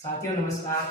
साथियों नमस्कार,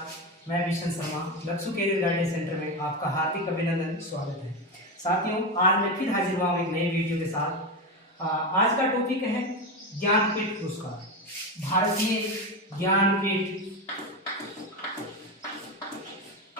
मैं विशन शर्मा लक्ष्य कैरियर गाइडेंस सेंटर में आपका हार्दिक अभिनंदन स्वागत है। साथियों आज मैं फिर हाजिर हुआ हूँ एक नई वीडियो के साथ। आज का टॉपिक है ज्ञानपीठ पुरस्कार, भारतीय ज्ञानपीठ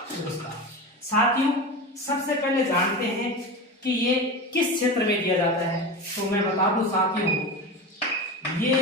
पुरस्कार। साथियों सबसे पहले जानते हैं कि ये किस क्षेत्र में दिया जाता है। तो मैं बता दूं साथियों, ये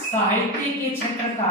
साहित्य के क्षेत्र का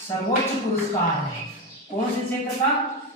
सर्वोच्च पुरस्कार है। कौन से क्षेत्र का?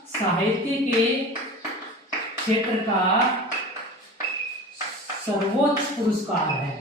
साहित्य के क्षेत्र का सर्वोच्च पुरस्कार है।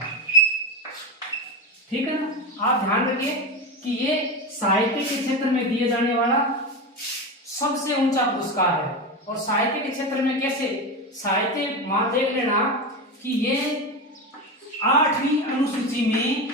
ठीक है ना? आप ध्यान रखिए कि ये साहित्य के क्षेत्र में दिए जाने वाला सबसे ऊंचा पुरस्कार है। और साहित्य के क्षेत्र में कैसे? साहित्य मान देख लेना कि ये 8वीं अनुसूची में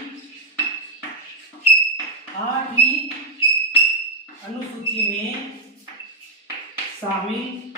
शामिल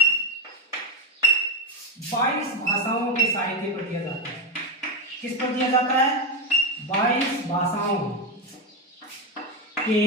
22 भाषाओं के साहित्य पर दिया जाता है। किस पर दिया जाता है? 22 भाषाओं के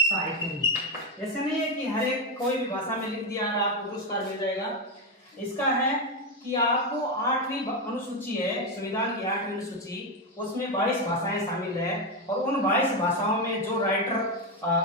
साहित्य में। ऐसे नहीं है कि हर एक कोई भी भाषा में लिख दिया और आपको पुरस्कार मिल जाएगा। इसका है कि आपको 8वीं अनुसूची है, संविधान की 8वीं अनुसूची, उसमें 22 भाषाएं शामिल है और उन 22 भाषाओं में जो राइटर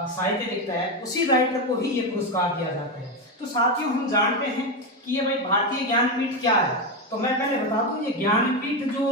साहित्य लिखता है उसी राइटर को ही ये पुरस्कार दिया जाता है। तो साथियों हम जानते हैं कि ये भाई भारतीय ज्ञानपीठ क्या है। तो मैं पहले बता दूं, ये ज्ञानपीठ जो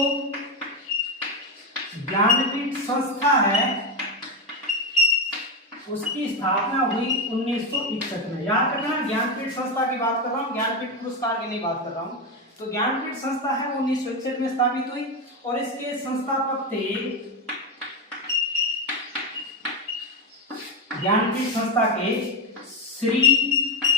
ज्ञानपीठ संस्था है उसकी स्थापना हुई 1961 में। याद रखना, ज्ञानपीठ संस्था की बात कर रहा हूँ, ज्ञानपीठ पुरस्कार की नहीं बात कर रहा हूँ। तो ज्ञानपीठ संस्था है 1961 में स्थापित हुई और इसके संस्थापक थे ज्ञानपीठ संस्था के श्री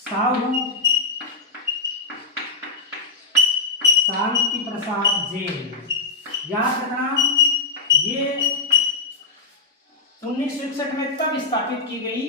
साहू शांति प्रसाद जैन। याद रखना, ये 1961 में तब स्थापित की गई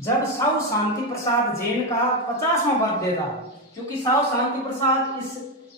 जब साहू शांति प्रसाद जैन का 50वां बर्थडे था। क्योंकि साहू शांति प्रसाद इस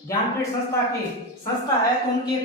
ज्ञानपीठ संस्था है, तो उनके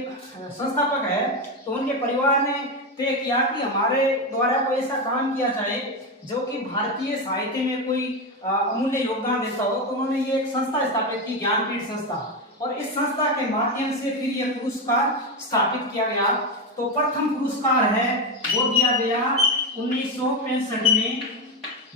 संस्थापक है, तो उनके परिवार ने तय किया कि हमारे द्वारा कोई ऐसा काम किया जाए जो कि भारतीय साहित्य में कोई अमूल्य योगदान देता हो। तो उन्होंने ये एक संस्था स्थापित की, ज्ञानपीठ संस्था, और इस संस्था के माध्यम से फिर ये पुरस्कार स्थापित किया गया। तो प्रथम पुरस्कार है वो दिया गया 1965 में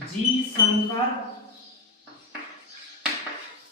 जी शंकर।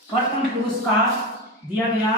प्रथम पुरस्कार दिया गया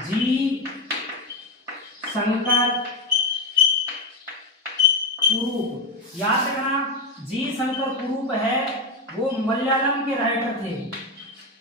जी शंकर कुरूप। याद रखना, जी शंकर कुरूप है वो मलयालम के राइटर थे।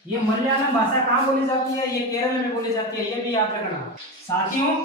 ये मलयालम भाषा कहाँ बोली जाती है? ये केरल में बोली जाती है, ये भी याद रखना। साथियों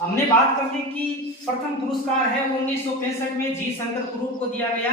हमने बात कर ली कि प्रथम पुरस्कार है वो 1965 में जी शंकर कुरूप को दिया गया।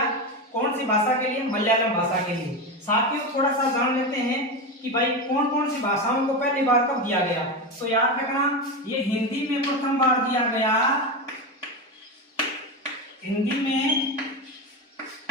कौन सी भाषा के लिए? मलयालम भाषा के लिए। साथियों थोड़ा सा जान लेते हैं कि भाई कौन कौन सी भाषाओं को पहली बार कब दिया गया। तो याद रखना, ये हिंदी में प्रथम बार दिया गया। हिंदी में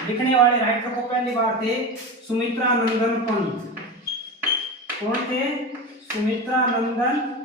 लिखने वाले राइटर को पहली बार थे सुमित्रा नंदन पंत। कौन थे? सुमित्रा नंदन।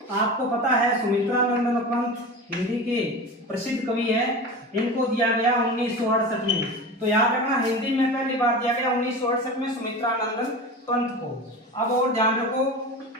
आपको पता है सुमित्रा नंदन पंत हिंदी के प्रसिद्ध कवि है। इनको दिया गया 1968 में। तो याद रखना, हिंदी में पहली बार दिया गया 1968 में सुमित्रा नंदन पंत को। अब और ध्यान रखो,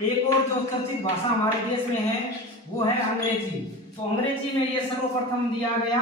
एक और जो चर्चित भाषा हमारे देश में है वो है अंग्रेजी। तो अंग्रेजी में ये सर्वप्रथम दिया गया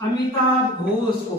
अमिताभ घोष को।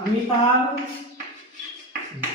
अमिताभ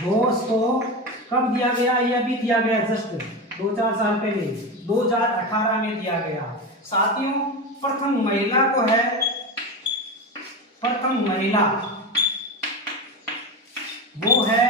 घोष को कब दिया गया? ये अभी दिया गया, जस्ट 2-4 साल पहले 2018 में दिया गया। साथियों प्रथम महिला को है, प्रथम महिला वो है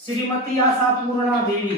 श्रीमती आशापूर्णा देवी।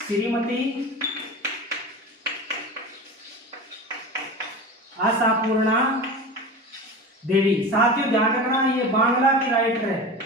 श्रीमती आशापूर्णा देवी। साथियों ध्यान रखना, ये बांग्ला की राइटर है।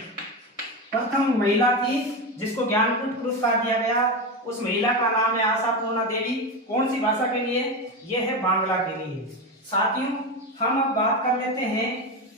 प्रथम महिला थी जिसको ज्ञानपीठ पुरस्कार दिया गया, उस महिला का नाम है आशापूर्णा देवी। कौन सी भाषा के लिए? यह है बांग्ला के लिए। साथियों हम अब बात कर लेते हैं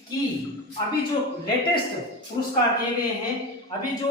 कि अभी जो लेटेस्ट पुरस्कार दिए गए हैं, अभी जो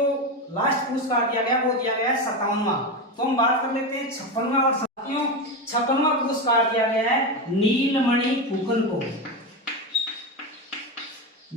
लास्ट पुरस्कार दिया गया वो दिया गया है 57वां। तो हम बात कर लेते हैं 56वां और साथियों 56वां पुरस्कार दिया गया है नीलमणि फुकन को।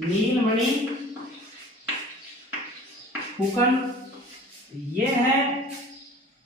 नीलमणि फुकन ये है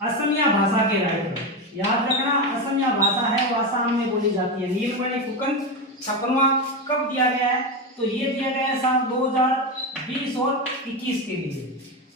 असमिया भाषा के राइटर। याद रखना, असमिया भाषा है वो आसाम में बोली जाती है। नीलमणि फुकन 56वां कब दिया गया है? तो ये दिया गया है साल 2020 और 21 के लिए।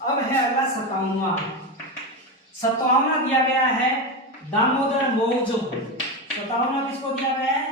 अब है अगला 57वां। 57वां दिया गया है दामोदर मौजो। 57वां किसको दिया गया है?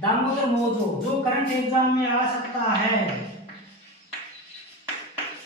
दामोदर मौजो, जो करंट एग्जाम में आ सकता है।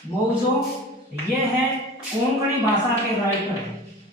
मौजो ये है कोंकणी भाषा के राइटर।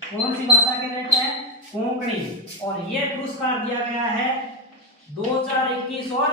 कौन सी भाषा के राइटर है? कोंकणी। और ये पुरस्कार दिया गया है 2021 और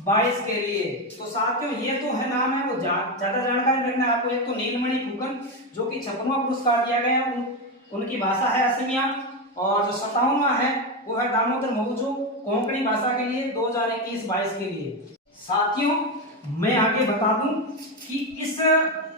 22 के लिए। तो साथियों ये तो है नाम है, वो ज्यादा जानकारी रखना है आपको। एक तो नीलमणि फुकन जो कि 56वां पुरस्कार दिया गया है, उनकी भाषा है असमिया। और जो 57वां है वो है दामोदर मौजो, कोंकणी भाषा के लिए 2021-22 के लिए। साथियों मैं आगे बता दूं कि इस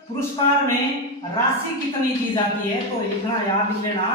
पुरस्कार में राशि कितनी दी जाती है, तो इतना याद लेना।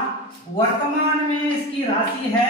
वर्तमान में इसकी राशि है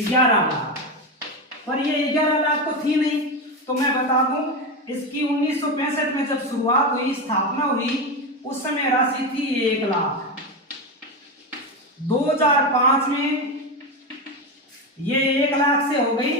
11 लाख, पर ये 11 लाख तो थी नहीं। तो मैं बता दूं इसकी 1965 में जब शुरुआत हुई, स्थापना हुई, उस समय राशि थी 1 लाख। 2005 में ये 1 लाख से हो गई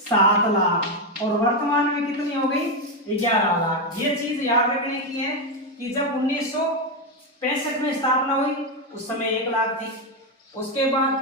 7 लाख और वर्तमान में कितनी हो गई? 11 लाख। ये चीज याद रखने की है कि जब 1965 में स्थापना हुई उस समय 1 लाख थी, उसके बाद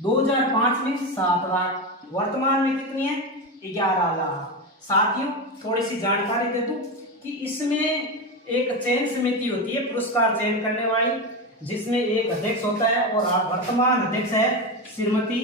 2005 में 7 लाख, वर्तमान में कितनी है? 11 लाख। साथियों थोड़ी सी जानकारी दे दूं कि इसमें एक चयन समिति होती है पुरस्कार चयन करने वाली, जिसमें एक अध्यक्ष होता है और वर्तमान अध्यक्ष है श्रीमती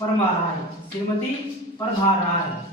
परमार राय। श्रीमती परमार राय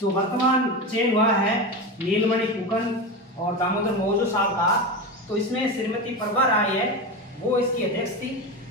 जो वर्तमान चयन हुआ है नीलमणि फुकन और दामोदर मौजो साहब का, तो इसमें श्रीमती परमार राय है, वो इसकी अध्यक्ष थी।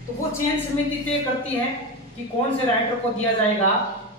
तो वो चयन समिति तय करती है कि कौन से राइटर को दिया जाएगा।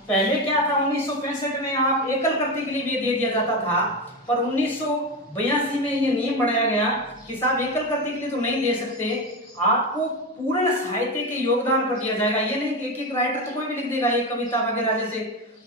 पहले क्या था, 1965 में आप एकल कृति के लिए भी दे दिया जाता था, पर 1982 में ये नियम बनाया गया कि साहब एकल कृति के लिए तो नहीं दे सकते, आपको पूर्ण साहित्य के योगदान पर दिया जाएगा। ये नहीं कि एक एक राइटर तो कोई भी लिख देगा, एक कविता वगैरह जैसे।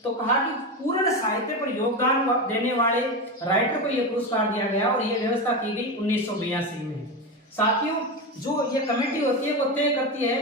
तो कहा कि पूर्ण साहित्य पर योगदान देने वाले राइटर को यह पुरस्कार दिया गया और यह व्यवस्था की गई 1982 में। साथियों जो ये कमेटी होती है वो तय करती है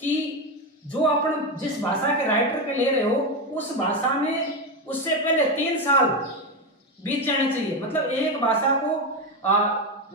कि जो अपन जिस भाषा के राइटर पे ले रहे हो उस भाषा में उससे पहले 3 साल बीत जाने चाहिए। मतलब एक भाषा को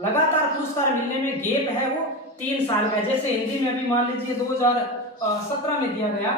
लगातार पुरस्कार मिलने में गेप है वो 3 साल का। जैसे हिंदी में अभी मान लीजिए 2017 में दिया गया,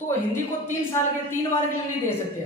तो हिंदी को 3 साल के 3 बार के लिए नहीं दे सकते,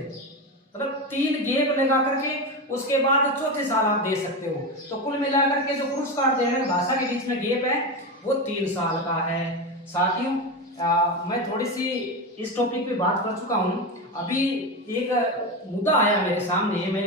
मतलब 3 गेप लगा करके उसके बाद चौथे साल आप दे सकते हो। तो कुल मिलाकर के जो पुरस्कार देने भाषा के बीच में गेप है वो 3 साल का है। साथियों मैं थोड़ी सी इस टॉपिक पे बात कर चुका हूँ। अभी एक मुद्दा आया मेरे सामने, मैं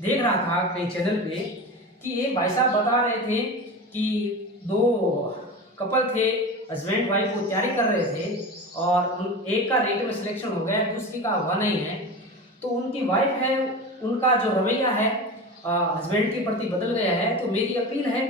देख रहा था कई चैनल पे कि एक भाई साहब बता रहे थे कि 2 कपल थे, हस्बैंड वाइफ, वो तैयारी कर रहे थे और एक का रेट में सिलेक्शन हो गया, दूसरी का हुआ नहीं है। तो उनकी वाइफ है, उनका जो रवैया है हस्बैंड के प्रति बदल गया है। तो मेरी अपील है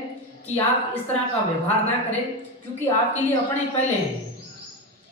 कि आप इस तरह का व्यवहार ना करें, क्योंकि आपके लिए अपने पहले हैं।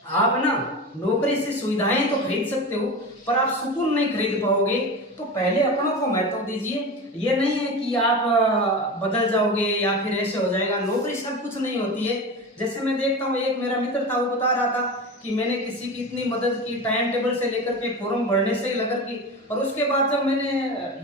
आप ना नौकरी से सुविधाएं तो खरीद सकते हो, पर आप सुकून नहीं खरीद पाओगे। तो पहले अपनों को महत्व दीजिए। ये नहीं है कि आप बदल जाओगे या फिर ऐसे हो जाएगा। नौकरी सब कुछ नहीं होती है। जैसे मैं देखता हूँ, एक मेरा मित्र था, वो बता रहा था कि मैंने किसी की इतनी मदद की, टाइम टेबल से लेकर के फॉर्म भरने से लेकर की, और उसके बाद जब मैंने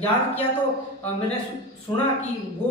याद किया तो मैंने सुना कि वो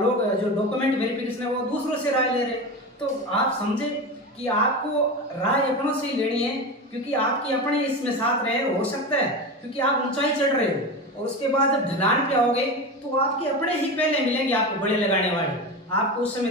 लोग जो डॉक्यूमेंट वेरिफिकेशन है वो दूसरों से राय ले रहे। तो आप समझे कि आपको राय अपनों से ही लेनी है, क्योंकि आपकी अपने इसमें साथ रहे। हो सकता है क्योंकि आप ऊंचाई चढ़ रहे हो और उसके बाद जब ढलान पे आओगे तो आपके अपने ही पहले मिलेंगे आपको बड़े लगाने वाले, आपको उस समय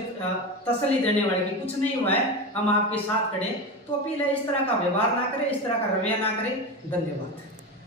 तसल्ली देने वाले कि कुछ नहीं हुआ है, हम आपके साथ खड़े। तो अपील है इस तरह का व्यवहार ना करें, इस तरह का रवैया ना करें। धन्यवाद।